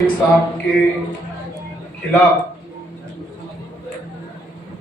साहब के खिलाफ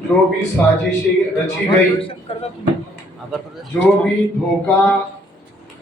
जो भी साजिशें रची गई, जो भी धोखा,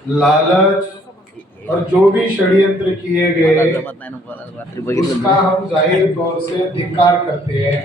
लालच और जो भी षड्यंत्र किए गए, उसका हम जाहिर तौर से धिक्कार करते हैं।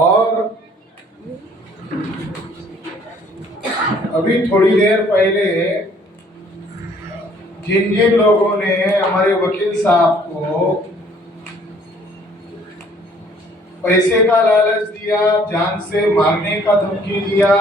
और अभी थोड़ी देर पहले जिन जिन लोगों ने हमारे वकील साहब को पैसे का लालच दिया, जान से मारने का धमकी दिया,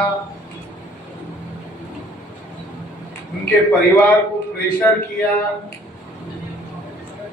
उनके परिवार को प्रेशर किया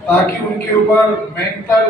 ताकि उनके ऊपर मेंटल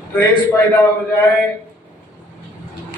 स्ट्रेस पैदा हो जाए,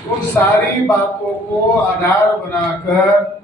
उन सारी बातों को आधार बनाकर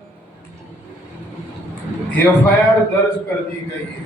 एफआईआर दर्ज कर दी गई है।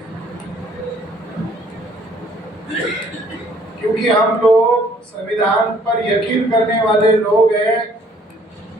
क्योंकि हम लोग संविधान पर यकीन करने वाले लोग हैं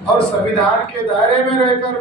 और संविधान के दायरे में रहकर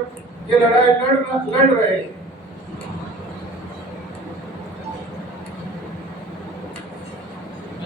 ये लड़ाई लड़ रहे हैं।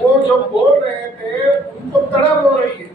वो जो बोल रहे थे उनको तड़प हो रही है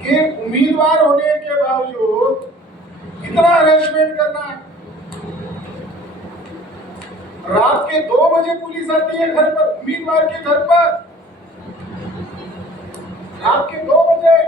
कि उम्मीदवार होने के बावजूद इतना हरेसमेंट करना है। रात के 2 बजे पुलिस आती है घर पर, उम्मीदवार के घर पर, रात के 2 बजे।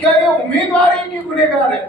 क्या ये उम्मीदवार ही की गुनहगार है?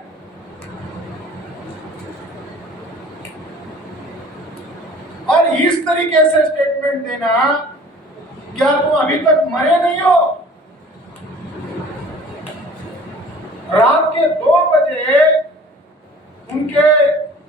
और इस तरीके से स्टेटमेंट देना, क्या तुम अभी तक मरे नहीं हो? रात के 2 बजे उनके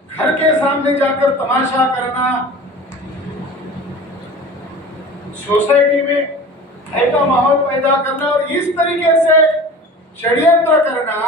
घर के सामने जाकर तमाशा करना, सोसाइटी में ऐसा माहौल पैदा करना और इस तरीके से षड्यंत्र करना,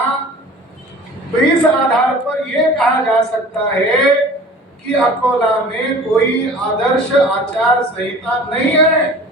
तो इस आधार पर यह कहा जा सकता है कि अकोला में कोई आदर्श आचार संहिता नहीं है।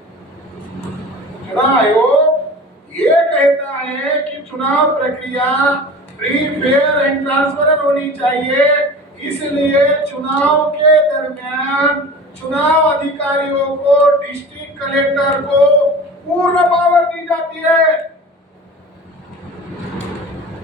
चुनाव आयोग ये कहता है कि चुनाव प्रक्रिया फ्री, फेयर एंड ट्रांसपेरेंट होनी चाहिए, इसलिए चुनाव के दरमियान चुनाव अधिकारियों को, डिस्ट्रिक्ट कलेक्टर को पूर्ण पावर दी जाती है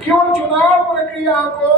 कि वो चुनाव प्रक्रिया को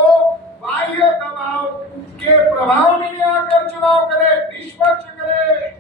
बाह्य दबाव के प्रभाव में आकर चुनाव करे, निष्पक्ष करे।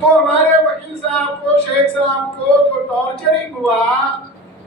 तो हमारे वकील साहब को, शेख साहब को जो टॉर्चरिंग हुआ,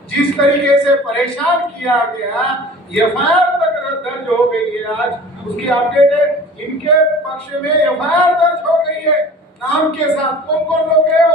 जिस तरीके से परेशान किया गया, एफआईआर तक दर्ज हो गई है। आज उसकी अपडेट है, इनके पक्ष में एफआईआर दर्ज हो गई है नाम के साथ। कौन कौन लोग हैं?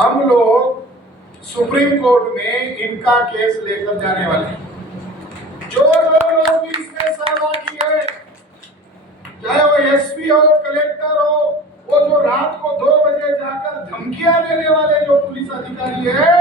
हम लोग सुप्रीम कोर्ट में इनका केस लेकर जाने वाले हैं। जो लोग भी इसमें सहभागी है, चाहे वो एसपी हो, कलेक्टर हो, वो जो रात को 2 बजे जाकर धमकियां देने वाले जो पुलिस अधिकारी है,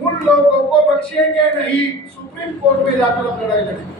उन लोगों को बख्शेंगे नहीं। सुप्रीम कोर्ट में जाकर हम लड़ाई लड़ेंगे।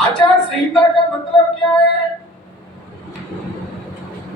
आचार संहिता का मतलब क्या है?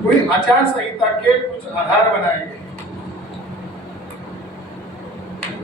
कोई आचार संहिता के कुछ आधार बनाए गए।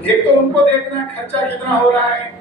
एक तो उनको देखना खर्चा कितना हो रहा है,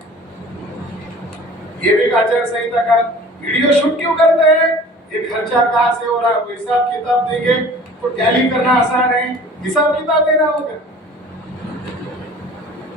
ये भी आचार संहिता का। वीडियो शूट क्यों करते हैं? ये खर्चा कहाँ से हो रहा है, हिसाब किताब देंगे तो टैली करना आसान है, हिसाब किताब देना होगा।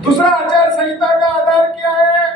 दूसरा, आचार संहिता का आधार क्या है?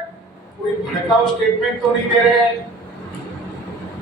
कोई भड़काऊ स्टेटमेंट तो नहीं दे रहे।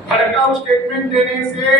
भड़काऊ स्टेटमेंट देने से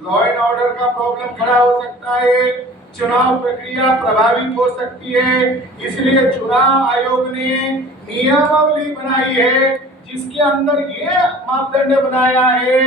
लॉ एंड ऑर्डर का प्रॉब्लम खड़ा हो सकता है, चुनाव प्रक्रिया प्रभावित हो सकती है। इसलिए चुनाव आयोग ने नियमावली बनाई है जिसके अंदर ये मापदंड बनाया है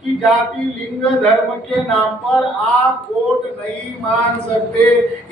कि जाति, लिंग, धर्म के नाम पर आप वोट नहीं मांग सकते।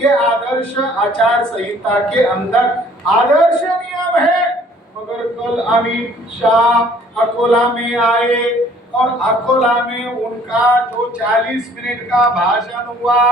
ये आदर्श आचार संहिता के अंदर आदर्श नियम है। मगर कल अमित शाह अकोला में आए और अकोला में उनका जो 40 मिनट का भाषण हुआ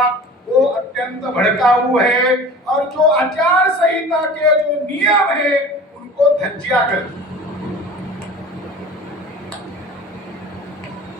वो अत्यंत भड़काऊ है और जो आचार संहिता के जो नियम है उनको धज्जिया कर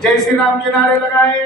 जय श्री राम के नारे लगाए,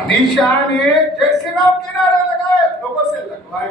अमित शाह ने जय श्री राम के नारे लगाए, लोगों से लगवाए।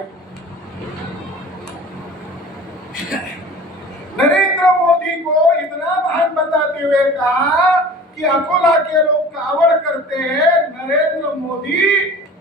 नरेंद्र मोदी को इतना महान बताते हुए कहा कि अकोला के लोग कावड़ करते हैं, नरेंद्र मोदी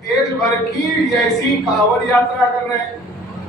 देश भर की ऐसी कावड़ यात्रा कर रहे हैं,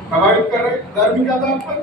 प्रभावित कर रहे हैं धार्मिक आधार पर।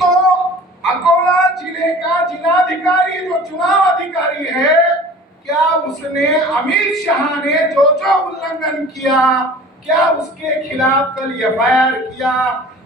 तो अकोला जिले का जिलाधिकारी जो चुनाव अधिकारी है, क्या उसने अमित शाह ने जो जो उल्लंघन किया, क्या उसके खिलाफ कल एफआईआर किया?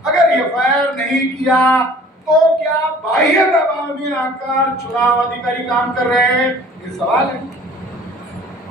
अगर एफआईआर नहीं किया तो क्या बाह्य दबाव में आकर चुनाव अधिकारी काम कर रहे हैं? ये सवाल है,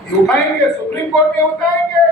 ये उठाएंगे, सुप्रीम कोर्ट में उठाएंगे।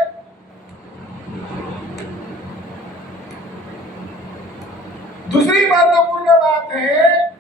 दूसरी महत्वपूर्ण बात है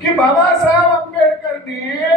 कि बाबा साहब अंबेडकर ने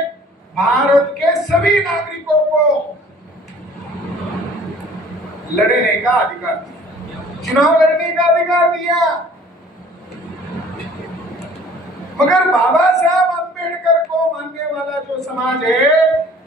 भारत के सभी नागरिकों को लड़ने का अधिकार दिया, चुनाव लड़ने का अधिकार दिया। मगर बाबा साहब अंबेडकर को मानने वाला जो समाज है,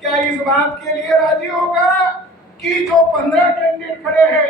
क्या इस बात के लिए राजी होगा कि जो 15 कैंडिडेट खड़े हैं,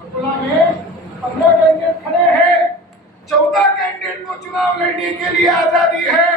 अकोला में 15 कैंडिडेट खड़े हैं, 14 कैंडिडेट को चुनाव लड़ने के लिए आजादी है,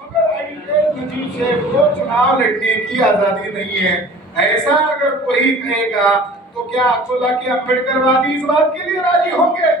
मगर एडवोकेट नजीर शेख को चुनाव लड़ने की आजादी नहीं है? ऐसा अगर कोई कहेगा तो क्या अकोला के अंबेडकरवादी इस बात के लिए राजी होंगे?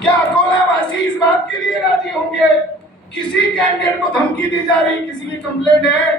क्या अकोला वासी इस बात के लिए राजी होंगे? किसी कैंडिडेट को धमकी दी जा रही, किसी की कंप्लेंट है,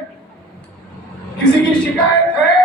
किसी की शिकायत है,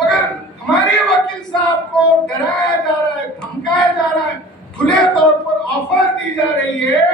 मगर हमारे वकील साहब को डराया जा रहा है, धमकाया जा रहा है, खुले तौर पर ऑफर दी जा रही है,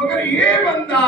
मगर ये बंदा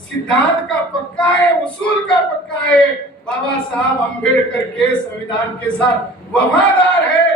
सिद्धांत का पक्का है, उसूल का पक्का है, बाबा साहब अंबेडकर के संविधान के साथ वफादार है।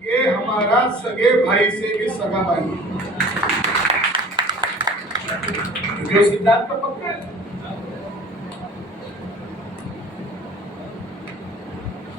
ये हमारा सगे भाई से भी सगा भाई है, जो सिद्धांत का पक्का है।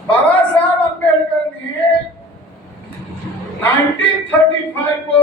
बाबा साहब अंबेडकर ने 1935 को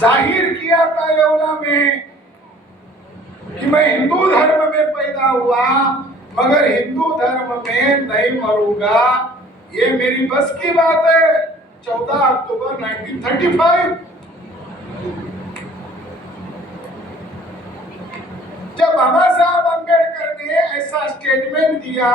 जाहिर किया था येवला में कि मैं हिंदू धर्म में पैदा हुआ, मगर हिंदू धर्म में नहीं मरूंगा, ये मेरी बस की बात है। 14 अक्टूबर 1935 जब बाबा साहब अंबेडकर ने ऐसा स्टेटमेंट दिया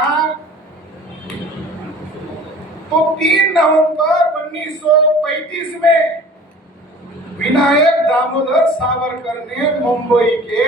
तो 3 नवंबर 1935 में विनायक दामोदर सावरकर ने मुंबई के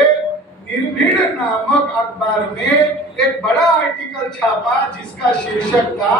निर्भीड नामक अखबार में एक बड़ा आर्टिकल छापा जिसका शीर्षक था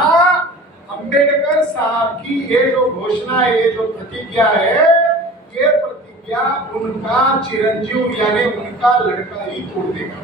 अंबेडकर साहब की ये जो घोषणा है, ये जो प्रतिज्ञा है, ये प्रतिज्ञा उनका चिरंजीव यानी उनका लड़का ही तोड़ देगा।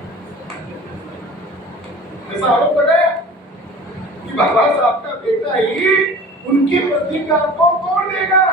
ऐसा आरोप लगाया कि बाबा साहब का बेटा ही उनकी प्रतिज्ञा को तोड़ देगा।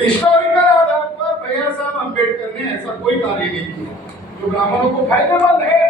हिस्टोरिकल आधार पर भैया साहब अंबेडकर ने ऐसा कोई कार्य नहीं किया जो ब्राह्मणों को फायदेमंद है।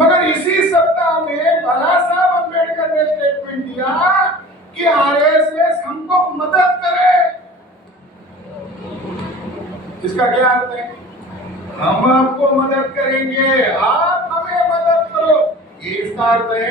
मगर इसी सप्ताह में बाला साहब अंबेडकर ने स्टेटमेंट दिया कि आरएसएस हमको मदद करे। इसका क्या अर्थ है? हम आपको मदद करेंगे, आप हमें मदद करो, ये इसका अर्थ है।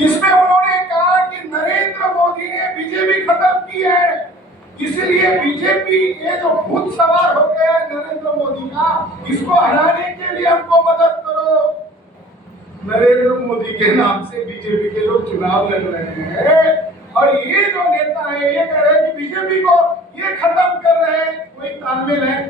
इसमें उन्होंने कहा कि नरेंद्र मोदी ने बीजेपी खत्म की है, इसलिए बीजेपी ये जो भूत सवार हो गया है नरेंद्र मोदी का, इसको हराने के लिए हमको मदद करो। नरेंद्र मोदी के नाम से बीजेपी के लोग चुनाव लड़ रहे हैं और ये जो नेता है ये कह रहे हैं कि बीजेपी को ये खत्म कर रहे हैं, कोई तालमेल है?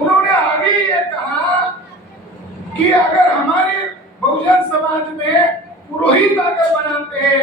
उन्होंने आगे ये कहा कि अगर हमारे बहुजन समाज में पुरोहित अगर बनाते हैं,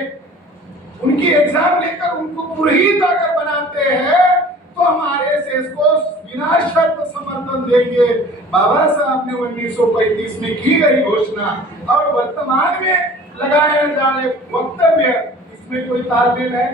उनकी एग्जाम लेकर उनको पुरोहित अगर बनाते हैं तो हम आरएसएस को बिना शर्त समर्थन देंगे। बाबा साहब ने 1935 में की गई घोषणा और वर्तमान में लगाए जा रहे वक्तव्य, इसमें कोई तालमेल है?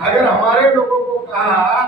अगर हमारे लोगों को कहा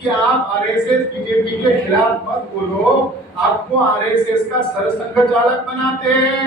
कि आप आरएसएस बीजेपी के खिलाफ मत बोलो, आपको आरएसएस का सरसंघ चालक बनाते हैं,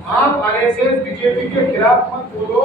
आप आरएसएस बीजेपी के खिलाफ मत बोलो।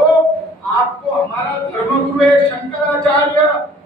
आपको हमारा धर्मगुरु है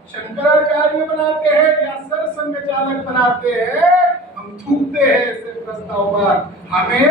शंकराचार्य बनाते हैं या सरसंघ चालक बनाते हैं, हम थूकते हैं ऐसे प्रस्ताव पर। हमें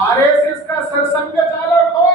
आरएसएस का सरसंघ चालक हो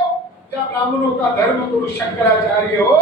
या ब्राह्मणों का धर्मगुरु शंकराचार्य हो,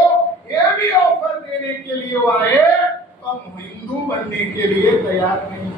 ये भी ऑफर देने के लिए वो आए, तो हम हिंदू बनने के लिए तैयार नहीं।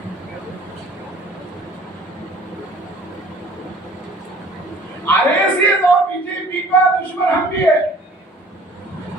आरएसएस और बीजेपी का दुश्मन हम भी है,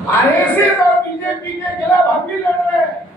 आरएसएस और बीजेपी के खिलाफ हम भी लड़ रहे हैं।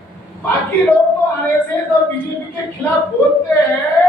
बाकी लोग तो आरएसएस और बीजेपी के खिलाफ बोलते हैं।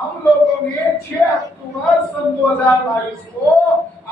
हम लोगों ने 6 अक्टूबर सन 2022 को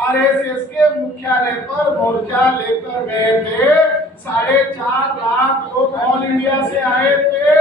आरएसएस के मुख्यालय पर मोर्चा लेकर गए थे। 4.5 लाख लोग ऑल इंडिया से आए थे।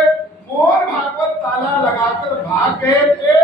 मोहन भागवत ताला लगाकर भाग गए थे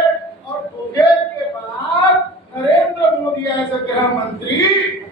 और दोपहर के बाद नरेंद्र मोदी एज गृह मंत्री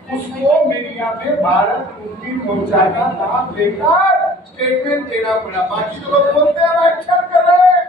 उसको मीडिया में भारत मुक्ति मोर्चा का नाम लेकर स्टेटमेंट देना पड़ा। बाकी तो लोग बोलते हैं एक्शन कर रहे हैं।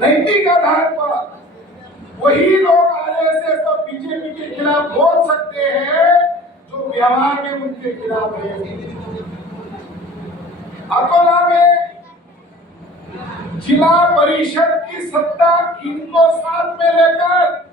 नैतिक आधार पर वही लोग आरएसएस और बीजेपी के खिलाफ बोल सकते हैं जो व्यवहार में उनके खिलाफ है। अकोला में जिला परिषद की सत्ता किनको साथ में लेकर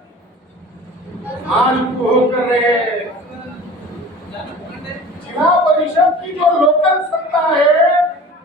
आज उपभोग कर रहे हैं। जिला परिषद की जो लोकल सत्ता है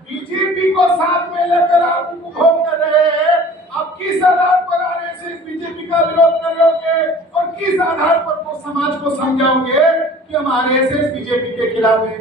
बीजेपी को साथ में लेकर आप उपभोग कर रहे हैं। आप किस आधार पर आरएसएस बीजेपी का विरोध कर रहे होगे और किस आधार पर वो समाज को समझाओगे कि हम आरएसएस बीजेपी के खिलाफ हैं?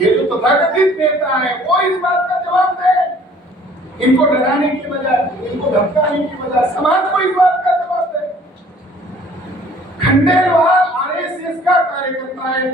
ये जो तथाकथित नेता है वो इस बात का जवाब दे। इनको डराने की बजाय, इनको धमकाने की बजाय समाज को इस बात का जवाब दे। खंडेलवाल आरएसएस का कार्यकर्ता है।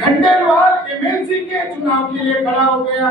खंडेलवाल एमएलसी के चुनाव के लिए खड़ा हो गया।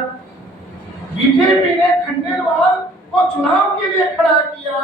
बीजेपी ने खंडेलवाल को चुनाव के लिए खड़ा किया।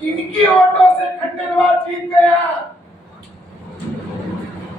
किनकी वोटों से खंडेलवाल जीत गया?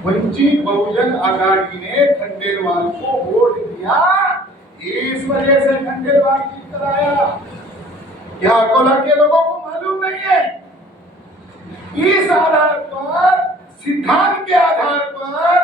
वंचित बहुजन आघाड़ी ने खंडेलवाल को वोट दिया। इस वजह से खंडेलवाल जीत कर आया। क्या अकोला के लोगों को मालूम नहीं है? इस आधार पर, सिद्धांत के आधार पर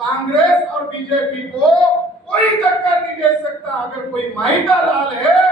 कांग्रेस और बीजेपी को कोई टक्कर नहीं दे सकता। अगर कोई माइका लाल है,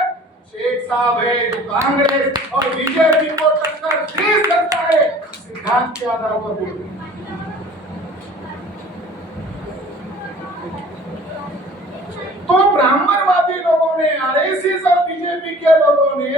शेख साहब है, जो कांग्रेस और बीजेपी को टक्कर दे सकता है, सिद्धांत के आधार पर बोल। तो ब्राह्मणवादी लोगों ने, आरएसएस और बीजेपी के लोगों ने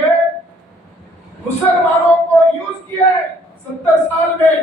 मुसलमानों को यूज किया है 70 साल में।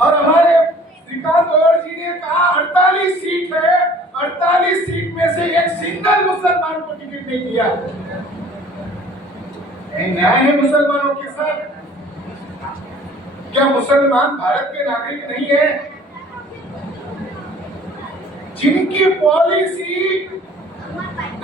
और हमारे श्रीकांत गोयल जी ने कहा 48 सीट है, 48 सीट में से एक सिंगल मुसलमान को टिकट नहीं दिया। न्याय है मुसलमानों के साथ? क्या मुसलमान भारत के नागरिक नहीं है? जिनकी पॉलिसी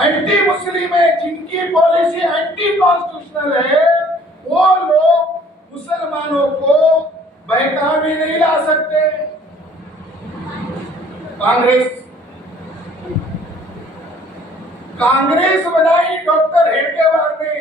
एंटी मुस्लिम है, जिनकी पॉलिसी एंटी कॉन्स्टिट्यूशनल है, वो लोग मुसलमानों को बहका भी नहीं ला सकते। कांग्रेस बनाई डॉक्टर हेडगेवार ने,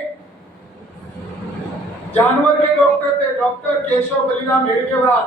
जानवर के डॉक्टर थे डॉक्टर केशव बलिराम हेडगेवार।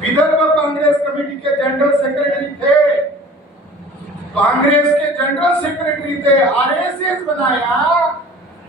विदर्भ कांग्रेस कमेटी के जनरल सेक्रेटरी थे, कांग्रेस के जनरल सेक्रेटरी थे। आरएसएस बनाया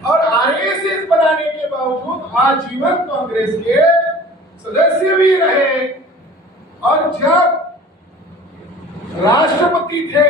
और आरएसएस बनाने के बावजूद आजीवन कांग्रेस के सदस्य भी रहे। और जब राष्ट्रपति थे,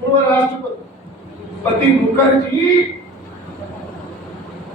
पूर्व राष्ट्रपति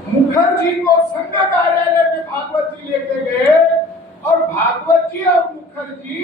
मुखर्जी को संघ कार्यालय में भागवत जी लेके गए और भागवत जी और मुखर्जी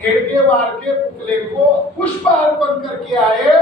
हेडगेवार के पुतले को पुष्प अर्पण करके आए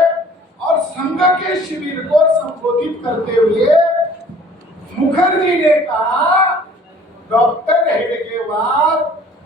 और संघ के शिविर को संबोधित करते हुए मुखर्जी ने कहा, डॉक्टर हेडगेवार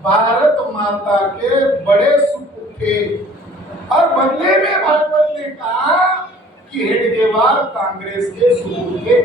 भारत माता के बड़े सुपुत्र थे। और बदले में भागवत ने कहा कि हेडगेवार कांग्रेस के सुपुत्र थे।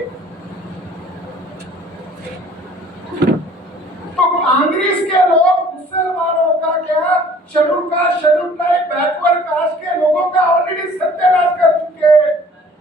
तो कांग्रेस के लोग मुसलमानों का क्या, schedule caste, schedule tribe, backward caste के लोगों का ऑलरेडी सत्यानाश कर चुके हैं।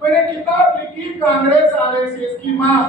मैंने किताब लिखी कांग्रेस आरएसएस की मां,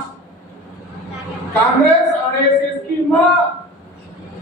कांग्रेस आरएसएस की मां,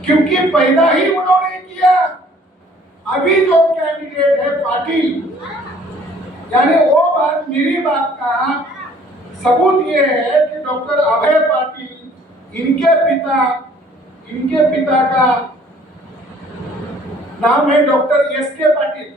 क्योंकि पैदा ही उन्होंने किया। अभी जो कैंडिडेट है पाटिल, यानी वो बात, मेरी बात का सबूत ये है कि डॉक्टर अभय पाटिल, इनके पिता का नाम है डॉक्टर एस.के. पाटिल,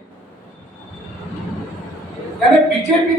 यानी बीजेपी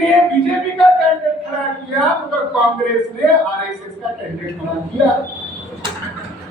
का कैंडिडेट खड़ा किया, मगर कांग्रेस ने आरएसएस का कैंडिडेट खड़ा किया।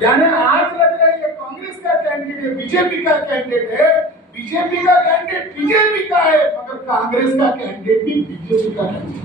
यानी आज लग रहा है कांग्रेस का कैंडिडेट बीजेपी का कैंडिडेट है, बीजेपी का कैंडिडेट बीजेपी का है, मगर कांग्रेस का कैंडिडेट भी बीजेपी का कैंडिडेट।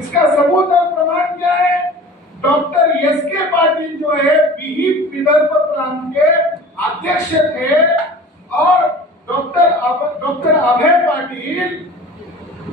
इसका सबूत और प्रमाण क्या है? Doctor S K. पाटिल जो है विदर्भ प्रांत के अध्यक्ष थे, और डॉक्टर अभय पाटिल,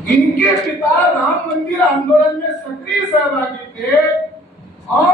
इनके पिता राम मंदिर आंदोलन में सक्रिय सहभागी थे, और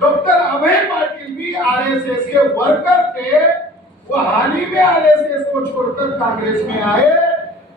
डॉक्टर अभय पाटिल भी आरएसएस के वर्कर थे। वो हाल ही में आरएसएस को छोड़कर कांग्रेस में आए,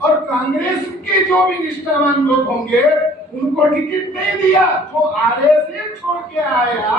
और कांग्रेस के जो भी निष्ठावान लोग होंगे उनको टिकट नहीं दिया। जो आरएसएस छोड़ के आया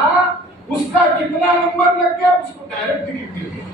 उसका कितना नंबर लग गया, उसको डायरेक्ट टिकट दिया।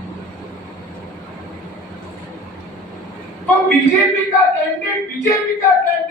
तो बीजेपी का कैंडिडेट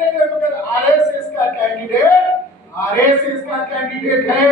है, मगर आरएसएस का कैंडिडेट है।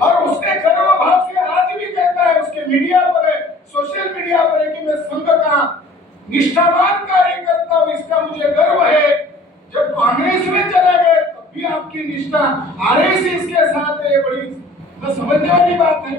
और उसने गर्व भाव से आज भी कहता है, उसके मीडिया पर है, सोशल मीडिया पर है कि मैं संघ का निष्ठावान कार्यकर्ता हूं, इसका मुझे गर्व है। जब कांग्रेस में चला गए तब भी आपकी निष्ठा आरएसएस के साथ है, बड़ी न समझने वाली बात है।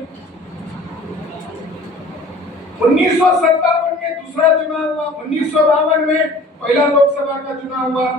1957 में दूसरा चुनाव हुआ, 1952 में पहला लोकसभा का चुनाव हुआ,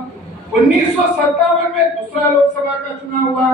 1957 में दूसरा लोकसभा का चुनाव हुआ।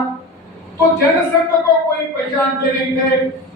तो जनसंघ को कोई पहचानते नहीं थे।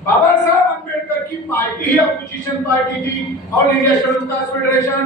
बाबा साहब अम्बेडकर की पार्टी ही अपोजिशन पार्टी थी, all India schedule caste federation.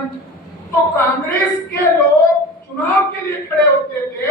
तो कांग्रेस के लोग चुनाव के लिए खड़े होते थे,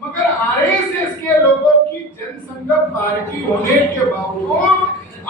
मगर आरएसएस के लोगों की जनसंघ पार्टी होने के बावजूद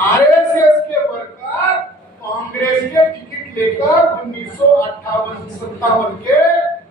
आरएसएस के वर्कर कांग्रेस के टिकट लेकर 1958-57 के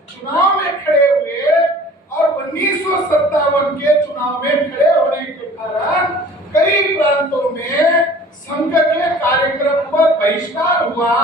चुनाव में खड़े हुए, और 1957 के चुनाव में खड़े होने के कारण कई प्रांतों में संघ के कार्यक्रम पर बहिष्कार हुआ।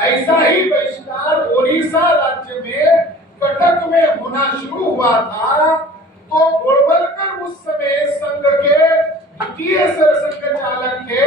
ऐसा ही बहिष्कार ओडिशा राज्य में कटक में होना शुरू हुआ था। तो गोलवलकर उस समय संघ के द्वितीय सरसंघचालक थे,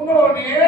उन्होंने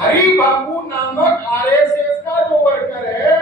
हरि बाबू नामक आरएसएस का जो वर्कर है,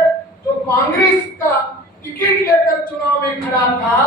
जो कांग्रेस का टिकट लेकर चुनाव में खड़ा था,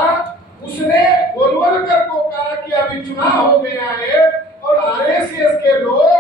उसने गोलवलकर को कहा कि अभी चुनाव हो गया है और आरएसएस के लोग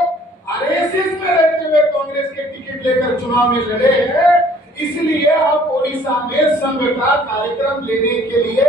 आरएसएस में रहते हुए कांग्रेस के टिकट लेकर चुनाव में लड़े हैं, इसलिए आप ओडिशा में संघ का कार्यक्रम लेने के लिए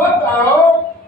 मत आओ।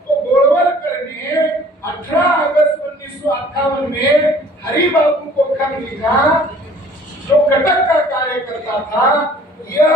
तो गोलवलकर ने 18 अगस्त 1958 में हरि बाबू को खत लिखा, जो कटक का कार्यकर्ता था। यह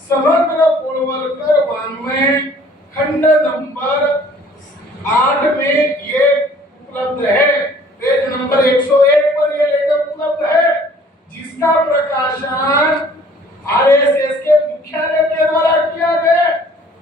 समग्र गोलवलकर वाङ्मय खंड नंबर 8 में ये उपलब्ध है, पेज नंबर 101 पर ये लेकर उपलब्ध है, जिसका प्रकाशन आरएसएस के मुख्यालय के द्वारा किया गया।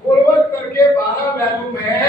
गोलवलकर के 12 वैल्यूम है,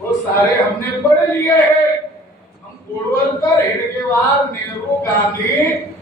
वो सारे हमने पढ़ लिए हैं। हम गोलवलकर, हेडगेवार, नेहरू, गांधी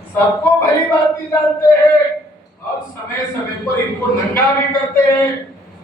सबको भली बात जानते हैं, और समय समय पर इनको नंगा भी करते हैं।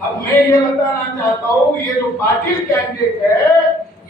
अब मैं ये बताना चाहता हूँ, ये जो पाटिल कैंडिडेट है,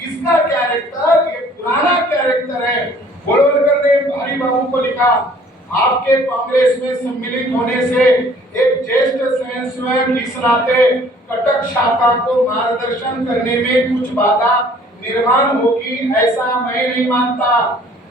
इसका कैरेक्टर ये पुराना कैरेक्टर है। गोलवलकर ने हरि बाबू को लिखा, आपके कांग्रेस में सम्मिलित होने से एक ज्येष्ठ स्वयंसेवक इस नाते कटक शाखा को मार्गदर्शन करने में कुछ बाधा निर्माण होगी, ऐसा मैं नहीं मानता,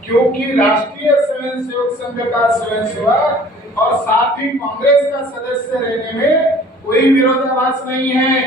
क्योंकि राष्ट्रीय स्वयंसेवक संघ का स्वयंसेवक और साथ ही कांग्रेस का सदस्य रहने में कोई विरोधाभास नहीं है।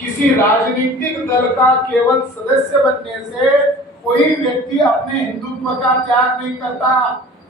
किसी राजनीतिक दल का केवल सदस्य बनने से कोई व्यक्ति अपने हिंदुत्व का त्याग नहीं करता।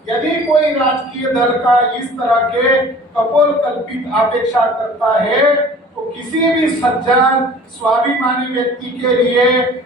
यदि कोई राजकीय दल का इस तरह के कपोलकल्पित अपेक्षा करता है, तो किसी भी सज्जन स्वाभिमानी व्यक्ति के लिए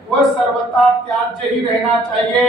वह सर्वथा त्याज्य ही रहना चाहिए।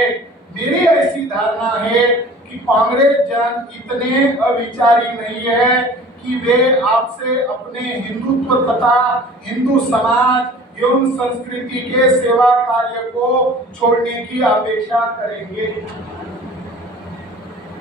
मेरी ऐसी धारणा है कि कांग्रेस जन इतने अविचारी नहीं है कि वे आपसे अपने हिंदुत्व तथा हिंदू समाज एवं संस्कृति के सेवा कार्य को छोड़ने की अपेक्षा करेंगे।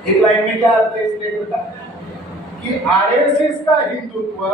एक लाइन में क्या अर्थ है इस लेटर का? कि आरएसएस का हिंदुत्व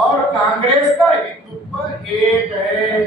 और कांग्रेस का हिंदुत्व एक है।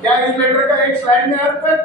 क्या इस लेटर का एक स्लाइड में अर्थ है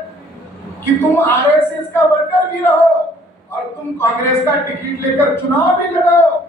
कि तुम आरएसएस का वर्कर भी रहो और तुम कांग्रेस का टिकट लेकर चुनाव भी लड़ो?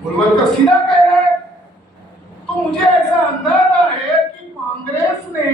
मुलवलकर सीधा कह रहा है। तो मुझे ऐसा अंदाजा है कि कांग्रेस ने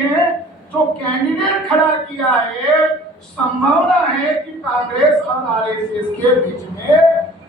जो कैंडिडेट खड़ा किया है, संभावना है कि कांग्रेस और आरएसएस के बीच में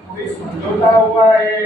कोई समझौता हुआ है।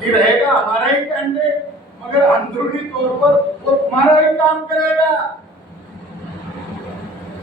ये रहेगा हमारा ही कैंडिडेट, मगर अंदरूनी तौर पर वो तुम्हारा ही काम करेगा।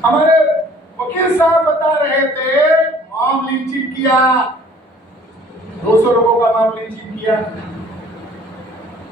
हमारे वकील साहब बता रहे थे, मॉब लिंचिंग किया, 200 लोगों का मॉब लिंचिंग किया।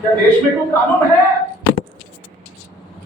क्या देश में कोई कानून है?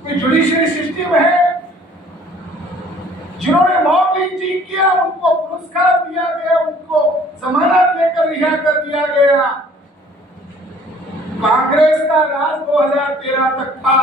कोई जुडिशियरी सिस्टम है? जिन्होंने मॉब लिंचिंग किया उनको पुरस्कार दिया गया, उनको जमानत लेकर रिहा कर दिया गया। कांग्रेस का राज 2013 तक था।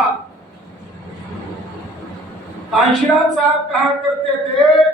कांशीराम साहब कहा करते थे,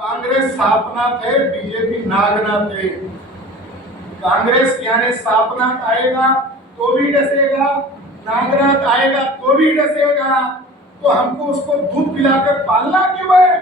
कांग्रेस स्थापना थे, बीजेपी नागना थे। कांग्रेस यानी स्थापना आएगा तो भी डसेगा, नागरात आएगा तो भी डसेगा। तो हमको उसको दूध पिलाकर पालना क्यों है?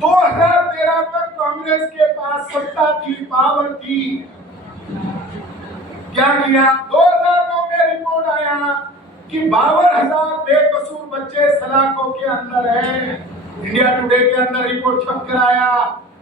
2013 तक कांग्रेस के पास सत्ता थी, पावर थी। क्या किया? 2009 में रिपोर्ट आया कि 52,000 बेकसूर बच्चे सलाखों के अंदर है। इंडिया टुडे के अंदर रिपोर्ट छप कर आया,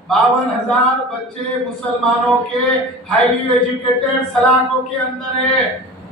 52,000 बच्चे मुसलमानों के हाईली एजुकेटेड सलाखों के अंदर है।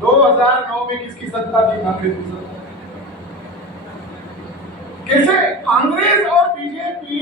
2009 में किसकी सत्ता थी? कांग्रेस की सत्ता। कैसे कांग्रेस और बीजेपी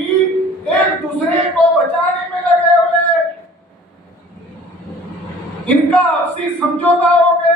एक दूसरे को बचाने में लगे हुए, इनका आपसी समझौता हो गए।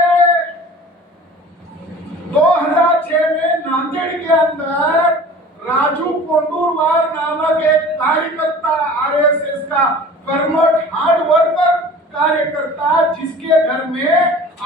2006 में नांदेड़ के अंदर राजू कोंडूरवार नामक एक कार्यकर्ता, आरएसएस का कर्मठ हार्ड वर्कर कार्यकर्ता, जिसके घर में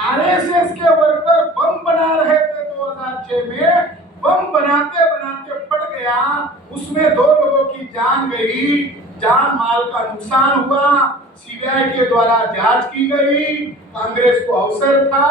आरएसएस के वर्कर बम बना रहे थे 2006 में, बम बनाते बनाते फट गया। उसमें 2 लोगों की जान गई, जान माल का नुकसान हुआ। सीबीआई के द्वारा जांच की गई। कांग्रेस को अवसर था,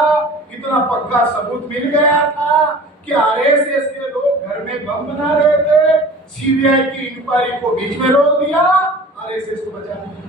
इतना पक्का सबूत मिल गया था कि आरएसएस के लोग घर में बम बना रहे थे। सीबीआई की इंक्वायरी को बीच में रोक दिया, आरएसएस को बचा दिया।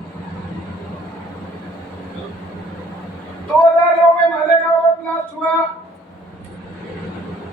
2009 में मालेगांव में ब्लास्ट हुआ।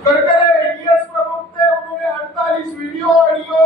करकरे एटीएस प्रमुख थे, उन्होंने 48 वीडियो ऑडियो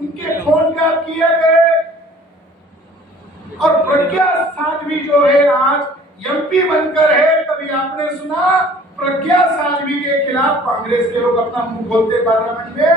उनके फोन टैप किए गए। और प्रज्ञा साध्वी जो है आज एमपी बनकर है। कभी आपने सुना प्रज्ञा साध्वी के खिलाफ कांग्रेस के लोग अपना मुंह खोलते पार्लियामेंट में?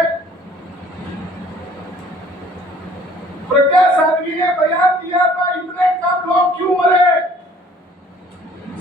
प्रज्ञा साध्वी ने बयान दिया था, इतने कम लोग क्यों मरे?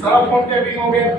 सारा फोन टैपिंग हो गया,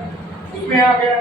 उसमें आ गया।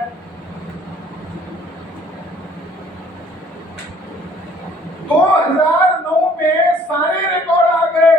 2009 में सारे रिकॉर्ड आ गए।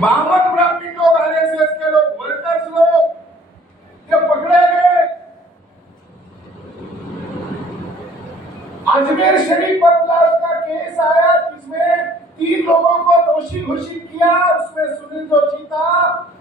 52 ब्राह्मणों आरएसएस के लोग, वर्कर्स लोग जब पकड़े गए। अजमेर शरीफ पर ब्लास्ट का केस आया, जिसमें 3 लोगों को दोषी घोषित किया। उसमें सुनील जोशी था,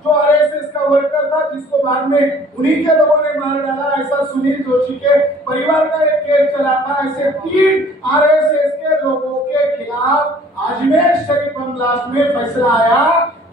जो आरएसएस का वर्कर था, जिसको बाद में उन्हीं के लोगों ने मार डाला। ऐसा सुनील जोशी के परिवार का एक केस चला था। ऐसे 3 आरएसएस के लोगों के खिलाफ अजमेर शरीफ बम ब्लास्ट में फैसला आया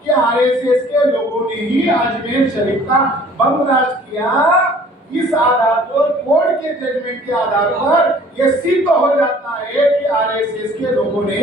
कि आरएसएस के लोगों ने ही अजमेर शरीफ का बम ब्लास्ट किया। इस आधार पर, कोर्ट के जजमेंट के आधार पर यह सिद्ध हो जाता है कि आरएसएस के लोगों ने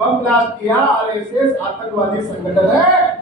बम ब्लास्ट किया। आरएसएस आतंकवादी संगठन है।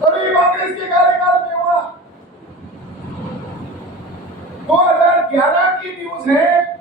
तभी कांग्रेस के कार्यकाल में हुआ। 2011 की न्यूज है,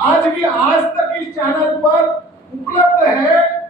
आज भी आज तक इस चैनल पर उपलब्ध है।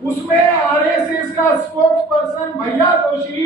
उसमें आरएसएस का स्पोक्स पर्सन भैया जोशी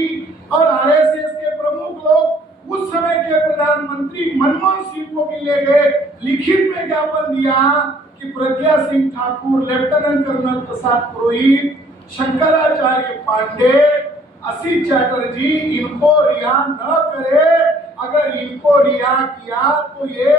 और आरएसएस के प्रमुख लोग उस समय के प्रधानमंत्री मनमोहन सिंह को मिलने गए, लिखित में ज्ञापन दिया कि प्रज्ञा सिंह ठाकुर, लेफ्टिनेंट कर्नल प्रसाद पुरोहित, शंकराचार्य पांडे, असित चैटर्जी इनको रिहा न करे। अगर इनको रिहा किया तो ये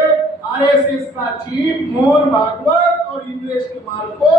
आरएसएस का चीफ मोहन भागवत और इंद्रेश कुमार को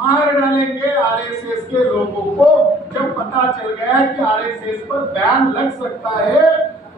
मार डालेंगे। आरएसएस के लोगों को जब पता चल गया कि आरएसएस पर बैन लग सकता है,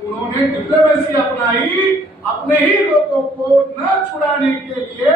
उन्होंने डिप्लोमेसी अपनाई, अपने ही लोगों को न छुड़ाने के लिए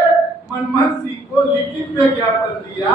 मनमोहन सिंह को लिखित में ज्ञापन दिया।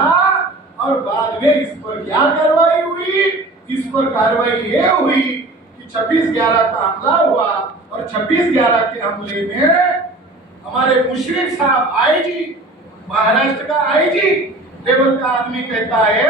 और बाद में इस पर क्या कार्रवाई हुई? इस पर कार्रवाई ये हुई कि 26/11 का हमला हुआ और 26/11 के हमले में हमारे मुशर्रफ साहब आईजी, महाराष्ट्र का आईजी लेवल का आदमी कहता है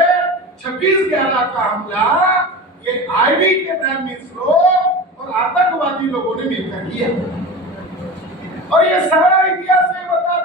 26/11 का हमला ये आईबी के ब्राह्मण लोग और आतंकवादी लोगों ने मिलकर किया। और ये सारा इतिहास ये बता